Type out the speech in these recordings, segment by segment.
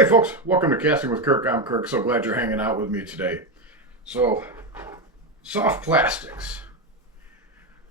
Hey folks, welcome to Casting with Kirk. I'm Kirk. So glad you're hanging out with me today. So, soft plastics.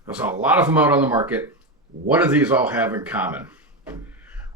There's a lot of them out on the market. What do these all have in common?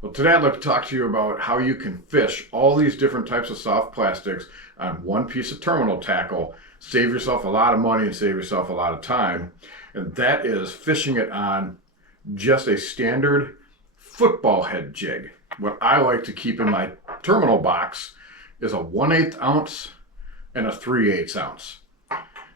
Well, today I'd like to talk to you about how you can fish all these different types of soft plastics on one piece of terminal tackle, save yourself a lot of money and save yourself a lot of time. And that is fishing it on just a standard football head jig. What I like to keep in my terminal box is a 1/8 ounce and a 3/8 ounce.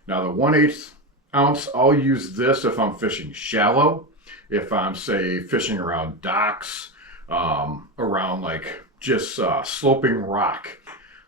Now the 1/8 ounce, I'll use this if I'm fishing shallow, if I'm say fishing around docks, around like just sloping rock.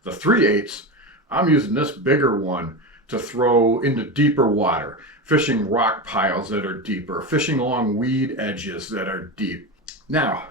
The 3/8, I'm using this bigger one to throw into deeper water, fishing rock piles that are deeper, fishing along weed edges that are deep. Now,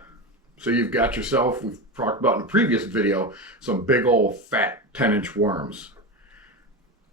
so you've got yourself, we've talked about in a previous video, some big old fat 10-inch worms.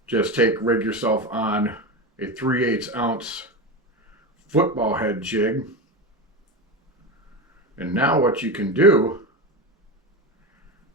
Just rig yourself on a 3/8 ounce football head jig. And now what you can do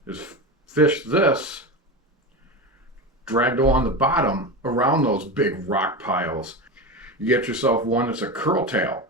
is fish this dragged along the bottom around those big rock piles. You get yourself one that's a curl tail.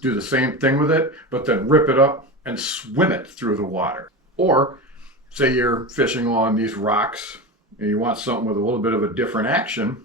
Do the same thing with it, but then rip it up and swim it through the water. Or say you're fishing along these rocks and you want something with a little bit of a different action,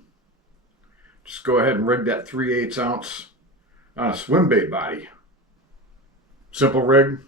just go ahead and rig that 3/8 ounce on a swim bait body. Simple rig,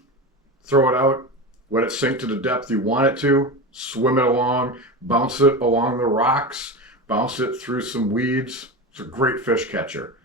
throw it out, let it sink to the depth you want it to, swim it along, bounce it along the rocks, bounce it through some weeds. It's a great fish catcher.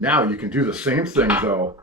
Now you can do the same thing though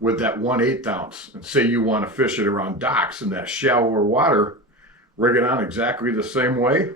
with that 1/8 ounce, and say you want to fish it around docks in that shallower water, rig it on exactly the same way.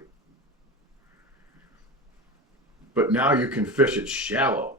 But now you can fish it shallow.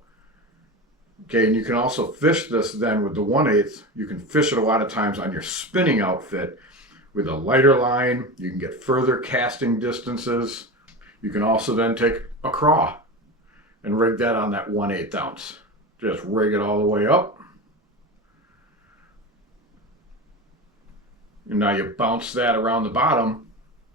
Okay, and you can also fish this then with the 1/8. You can fish it a lot of times on your spinning outfit with a lighter line. You can get further casting distances. You can also then take a craw and rig that on that 1/8 ounce. Just rig it all the way up. And now you bounce that around the bottom,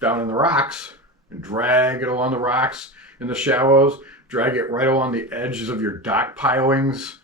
down in the rocks, and drag it along the rocks in the shallows, drag it right along the edges of your dock pilings,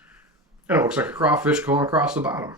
and it looks like a crawfish going across the bottom.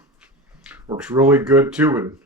Works really good too with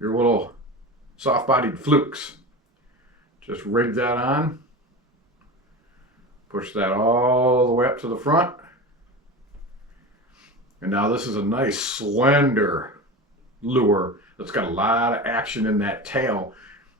your little soft-bodied flukes. Just rig that on, push that all the way up to the front, and now this is a nice slender lure that's got a lot of action in that tail,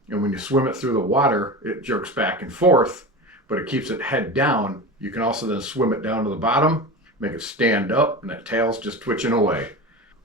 and when you swim it through the water it jerks back and forth, but it keeps it head down. You can also then swim it down to the bottom, make it stand up, and that tail's just twitching away.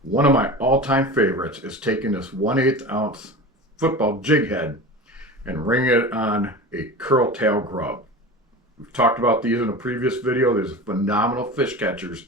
One of my all-time favorites is taking this 1/8 ounce football jig head and ring it on a curl tail grub. We've talked about these in a previous video. There's phenomenal fish catchers.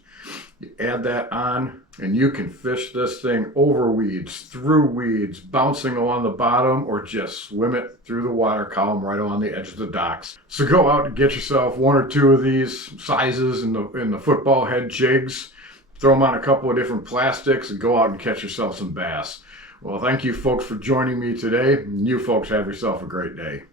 You add that on and you can fish this thing over weeds, through weeds, bouncing along the bottom, or just swim it through the water column right along the edge of the docks. So go out and get yourself one or two of these sizes in the football head jigs. Throw them on a couple of different plastics and go out and catch yourself some bass. Well, thank you folks for joining me today. And you folks have yourself a great day.